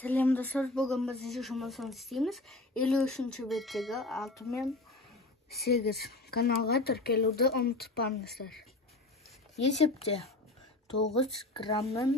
Selam dostlar, bugün biz iş жұмысын істейміз. 53-ші беттегі 6 мен 8 каналға тіркелуді ұмытпаңыздар. Есепте 9 грамның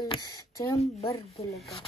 3-тен 1 бөлігі.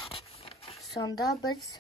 Сонда біз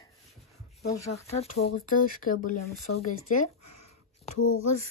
бұл жақта 9-ды 3-ке бөлеміз. Сол кезде 9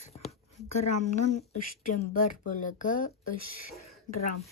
грамның 3-тен 1 бөлігі 3 грамм.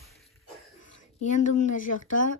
Енді мына жақта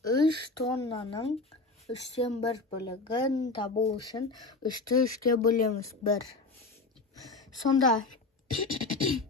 3 тоннаның 3-тен 1 бөлігін табу үшін 3-ті 3-ке бөлеміз. 1. Сонда 3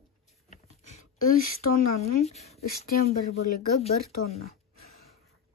тоннаның 3-тен 1 бөлігі 1 тонна.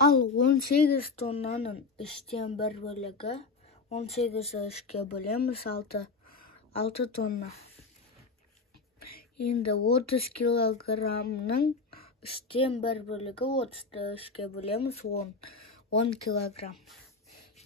Ал 18 тоннаның 3-тен 1 бөлігі 18-ті 3-ке бөлеміз 6 тонна. Енді 30 килограмның 3-тен 1 бөлігі 30-ті 3-ке бөлеміз 10 килограмм.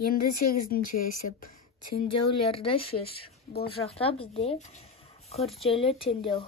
Енді 8-ші есеп. Теңдеулерді шеш. Бұл жақта бізде күрделі теңдеу.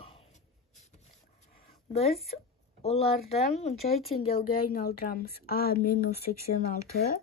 Біз олардан жай теңдеуге айналдырамыз. А минус 86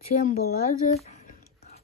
тең болады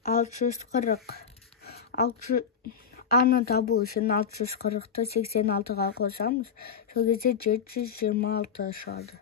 640. Аны табу үшін 640-ты 86-ға қосамыз. Сол кезде 726 шығады.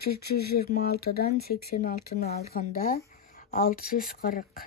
726-дан 86-ны алғанда 640.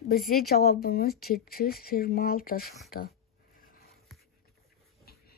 Бізде жауабымыз 726 шықты.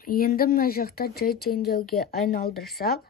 Енді мына жақта жай теңдеуге айналдырсақ,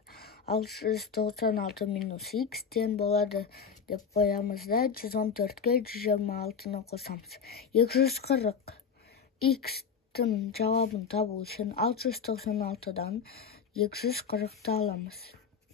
696 минус x тең болады деп қоямыз да 114-ке 126-ны қосамыз. 240 x-тің жауабын табу үшін 696-дан 240-ты аламыз.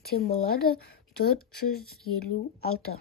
Тең болады 456.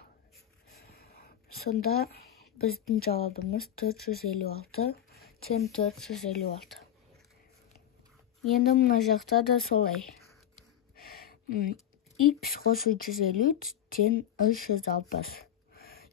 Сонда біздің жауабымыз 456 тең 456. Енді мына жақта да солай. X қосу 150 тең 360.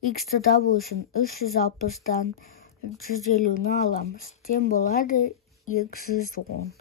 X-ті табу үшін 360-дан 150-ні аламыз. Тең болады 210.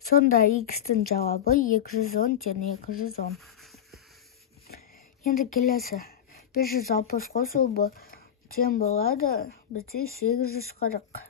Сонда X-тің жауабы 210 тең 210. Енді келесі. 560 қосу тең болады бізде 840.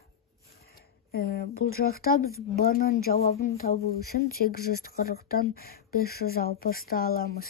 Бұл жақта біз B-ның жауабын табу үшін 840-тан 560-ты аламыз.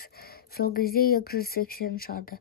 Сол кезде 280 шығады.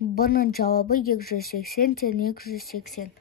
B-ның жауабы 280 тең 280.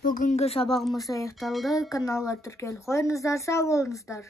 Бүгінгі сабағымыз аяқталды. Каналға тіркеліп қойыңыздар, сау болыңыздар.